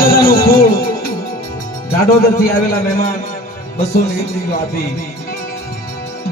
દાદાનું કુળ દાડોદરથી આવેલા મહેમાન 201 રૂપિયો આપી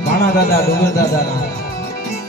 ભાણા દાદા ડુંગર દાદાના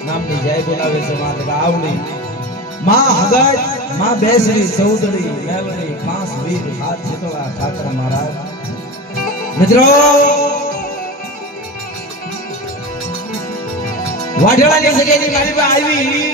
નામની જય બોલાવે છે. માં આવડી માં હગાઈ માં બેસરી ચૌધરી મેલડી પાંચ વીર હાથ છતવા ઠાકર મહારાજ. મિત્રો વાઢેલાની જગ્યાની મારી પાસે આવી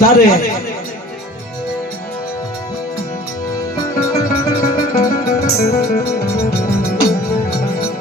તારે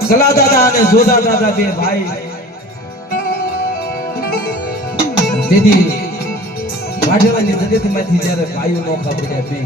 કલા દાદા અને જોધા દાદા બે ભાઈ દીદી વાઢેલાની જગતમાંથી જ્યારે ભાઈઓ નોખા પડ્યા બે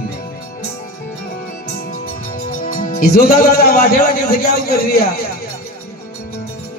ઈ જોધા દાદા વાઢેલાની જગ્યા ઉપર રહ્યા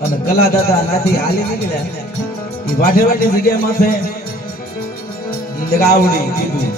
અને કલા દાદા નાથી હાલી નીકળ્યા. ઈ વાઢેલાની જગ્યા માથે લગાવડી દીધું.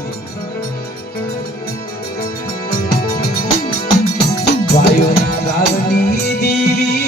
વાયુના રાગની દીવી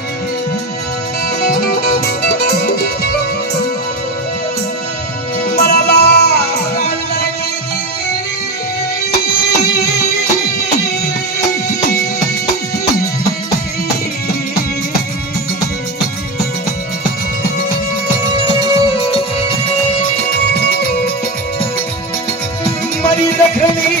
મારી દખણી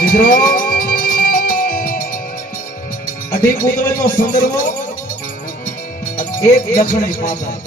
મિત્રો અઢી પુતળીનો સંદર્ભ એક દક્ષિણી પાછળ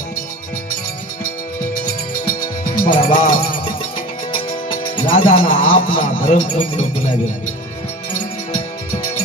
મારા બાપ રાધાના આપના ધર્મપુત્ર બોલાવ્યા.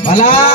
ભલા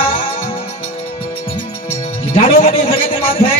ઢાળોની જગત માથે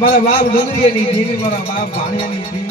મારા બાપ ડુંગરીની દેવી મારા બાપ ભાણિયાની દેવી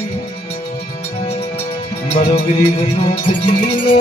મારો ગરીબનો ખજીનો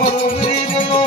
મારો ગરીબનો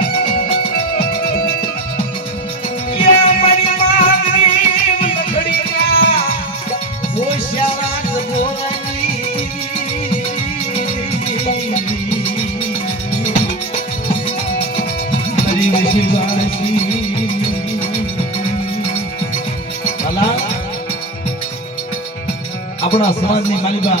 આપણા સમાજની માલિકા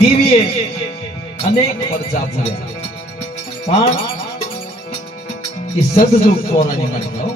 દેવીએ અનેક પરચા પૂર્યા પણ એ સદજુગ પોરાની માલિકા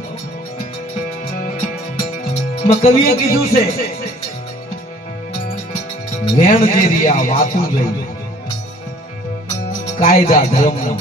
કવિએ કીધું છે વેણ જે રિયા વાતું રહી કાયદા ધર્મનો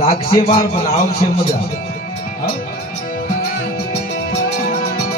લાગશે વાર પણ આવશે મજા.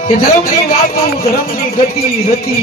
કે ધર્મની વાતો ધર્મની ગતિ રતિ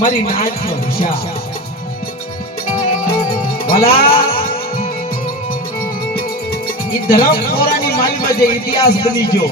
મારી નાચનો વિશાળ ભલા ઈ ધર્મ પોરાની માલિમાં જે ઇતિહાસ બની ગયો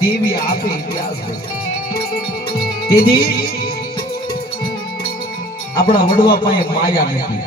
દેવી આપે ઇતિહાસ તેથી આપણા વડવા પાસે માયા નથી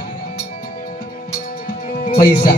પૈસા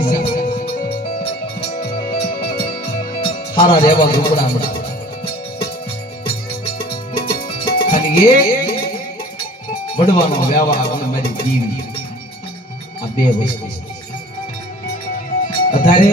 સારા રહેવા ઝૂંપડા મળે ખાલી એક વડવાનો વ્યવહાર અને મારી દેવી આ બે વસ્તુ અત્યારે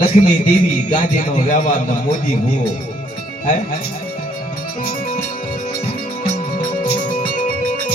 લક્ષ્મી દેવી ગાંધીનો વ્યવહાર ને મોદી ભૂવો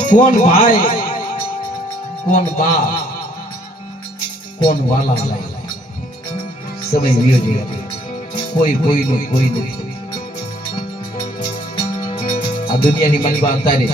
કોણ ભાઈ કોણ બા કોણ વાલા લાય સમય વિયો કોઈ કોઈનું કોઈ નથી. આ દુનિયાની માલિકા અંતારે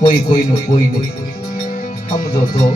કોઈ કોઈનું કોઈ નથી સમજો તો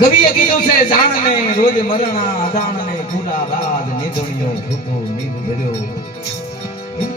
કવિએ કીધું છે જાણને રોજ મરણા અદાણને પૂરા રાજ નિધણ્યો ભૂતો નિધ ભર્યો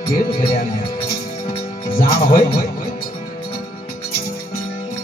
ભેદ કર્યા ને જાણ હોય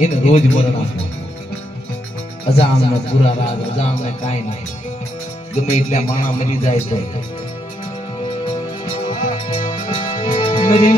એને રોજ મરણા અજાણને પૂરા રાજ અજાણને કાંઈ નહીં ગમે એટલા માણા મરી જાય તો મરી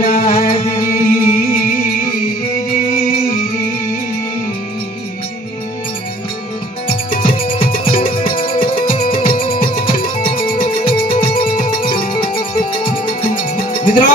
મિત્રો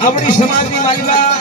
આપણી સમાજની વાલીમાં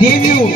દેવીઓ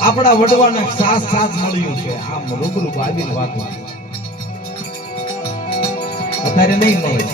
આપણા વડવાને સાથ સાથ મળ્યું છે આમ રૂબરૂ આવીને વાત અત્યારે નહીં મળે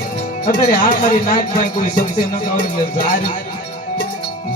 અત્યારે આ મારી નાકમાં કોઈ શબ્દ ન આવે એટલે જાહેર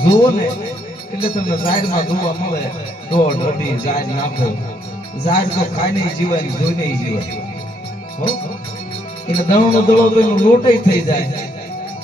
જુઓ ને એટલે તમને જાહેરમાં જોવા મળે દોઢ અઢી જાહેર નાખો જાહેર તો ખાઈ નહીં જીવાય જોઈ નહીં જીવાય એટલે દણો દળો તો એનો લોટે થઈ જાય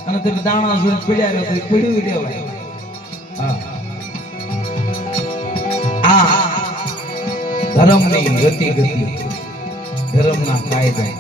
અને તમે દાણા જોઈને પીડ્યા રહ્યો તો પીડ્યું લેવાય ધર્મની ગતિ ધર્મના કાયદા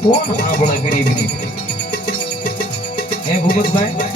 કોણ સાંભળે ગરીબની હે ભૂપતભાઈ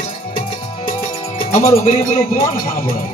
અમારું ગરીબનું કોણ સાંભળે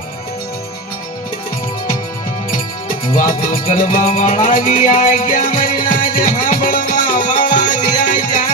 વાતો કરવા વાળા ગયા ક્યાં મરી ના જે સાંભળવા વાળા ગયા જા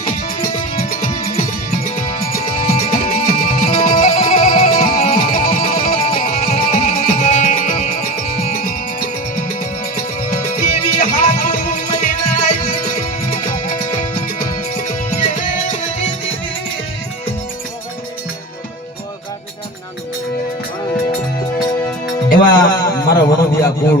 એવા મારા વણોદિયા કુળ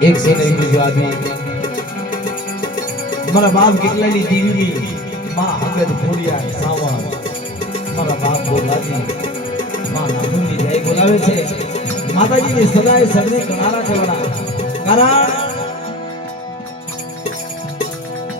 એક સેને બીજો આવી મારા બાપ કેટલાની દીવી માં હગર ફોડિયા સાવણ મારા બાપ બોલાજી માં નામની જય બોલાવે છે માતાજીની સદાય સગને કણારા કવડા કારણ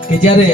કે જ્યારે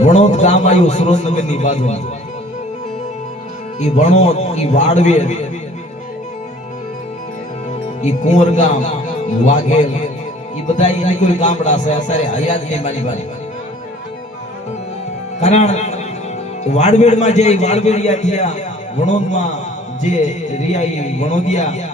વણોદ ગામ આવ્યું સુરેન્દ્રનગર ની બાજુમાં ઈ વણોદ ઈ વાડવેર ઈ કુંવર ગામ વાઘેલ ઈ બધા એની કોઈ ગામડા છે સારે હયાત ની મારી બારી કારણ વાડવેડ માં જે વાડવેડિયા થયા વણોદ માં જે રિયા ઈ વણોદિયા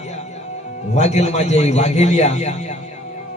વાઘેલ માં જે વાઘેલિયા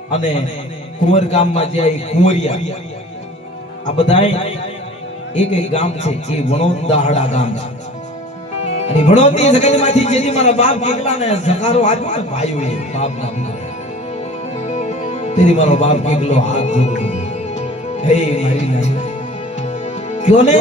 અને કુંવર ગામ માં જે કુંવરિયા આ બધા એક એક ગામ છે જે વણોદ દાહડા ગામ છે અને વણોદ ની જગતમાંથી જેથી મારા બાપ કેકલાને સકારો આપ્યો ને ભાઈઓએ બાપ ના તેરી મારો બાપ કેકલો હાથ જોડ્યો હે મારી ના ક્યો ને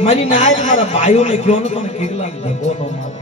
મારી નાય મારા ભાઈઓને ક્યો ને પણ કેકલાને ધકો નો મારે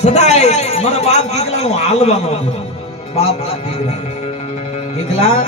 સદાય મારા બાપ કેકલાનો હાલવાનો બાપ ના કેકલા કેકલા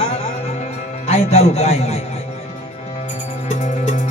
આય તારું કાઈ નહીં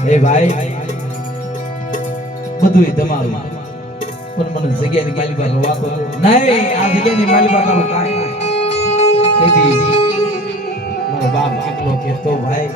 એ ભાઈ બધું તમારું પણ મને જગ્યાની માલી પર વાતો નહીં આ જગ્યાની માલી પર તારું કાઈ નહીં તેથી મારો બાપ કેટલો કહેતો ભાઈ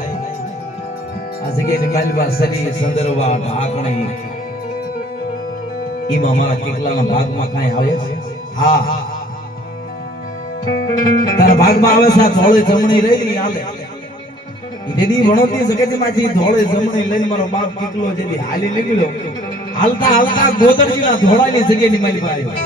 આ જગ્યાની માલી પર સની સંદર્ભા ઢાકણી ઈમાં મારા કેટલાના ભાગમાં કાઈ આવે હા તારા ભાગમાં આવે છે ધોળે જમણી રહી હાલે જેદી વણોતી જગતમાંથી ધોળે જમણી લઈને મારો બાપ કેટલો જેદી હાલી નીકળ્યો હાલતા હાલતા ગોદરજીના ધોળાની જગ્યાની માલી પાસે આવ્યો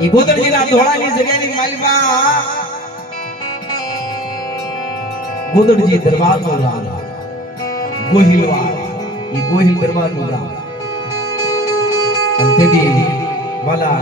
ઈ ગોદરજીના ધોળાની જગ્યાની માલી પાસે ગોદરજી દરબારનો રાજ ગોહિલવાડ ઈ ગોહિલ દરબારનો રાજ અંતેદી વાલા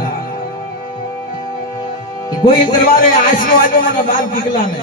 ઈ ગોહિલ દરબારે આશરો આપ્યો મારા બાપ કેટલાને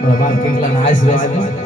મારા બાપ કેટલાને આશરો આપ્યો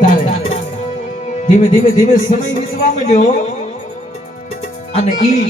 તારે ધીમે ધીમે ધીમે સમય વીતવા માંડ્યો અને ઈ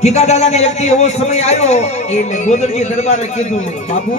કીકા દાદાને એક એવો સમય આવ્યો એટલે ગોદરજી દરબારે કીધું બાપુ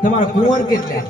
તમારા કુંવર કેટલા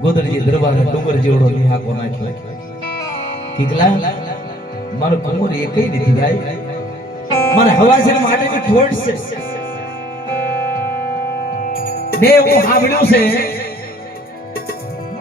ગોદરજી દરબારે ડુંગર જેવડો નિહાકો નાખ્યો કીકલા મારો કમોર એકઈ નથી ભાઈ મને હવાસર માટેની ઠોડ છે ને હું સાંભળ્યું છે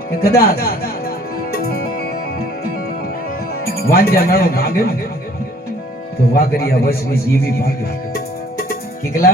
કે કદાચ વાંજા નાણું ભાગે ને તો વાગરિયા વસની જીવી ભાગે કીકલા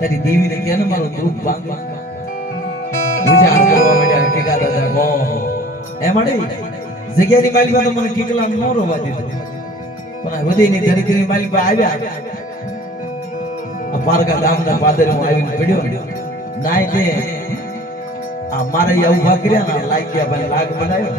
તારી દેવીને કહે ને મારું દુઃખ ભાગે વિચાર કરવા માંડ્યા કીકા દાદા ઓહો એ મળે જગ્યાની માલિકા તો મને કીકલા ન રોવા દીધો પણ આ વધીની ધરીકની માલિકા આવ્યા આ પારકા ગામના પાદરે હું આવીને પડ્યો નાય તે આ મારે યા ઉભા કર્યા ને લાગ્યા ભાઈ લાગ બનાવ્યો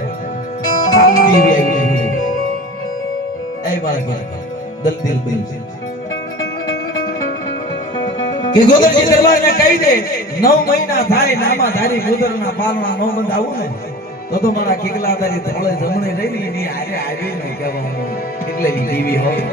દેવી આવી એ મારા દલદિલ બની કે ગોદરજી દરબારને કહી દે 9 મહિના થાય નામા ધારી ગોદરના પાલના નો બંધાવું ને તો મારા કીકલા તારી થોડે જમણે રહી ને એની આરે આવી ને કહેવાનું એટલે દેવી હોય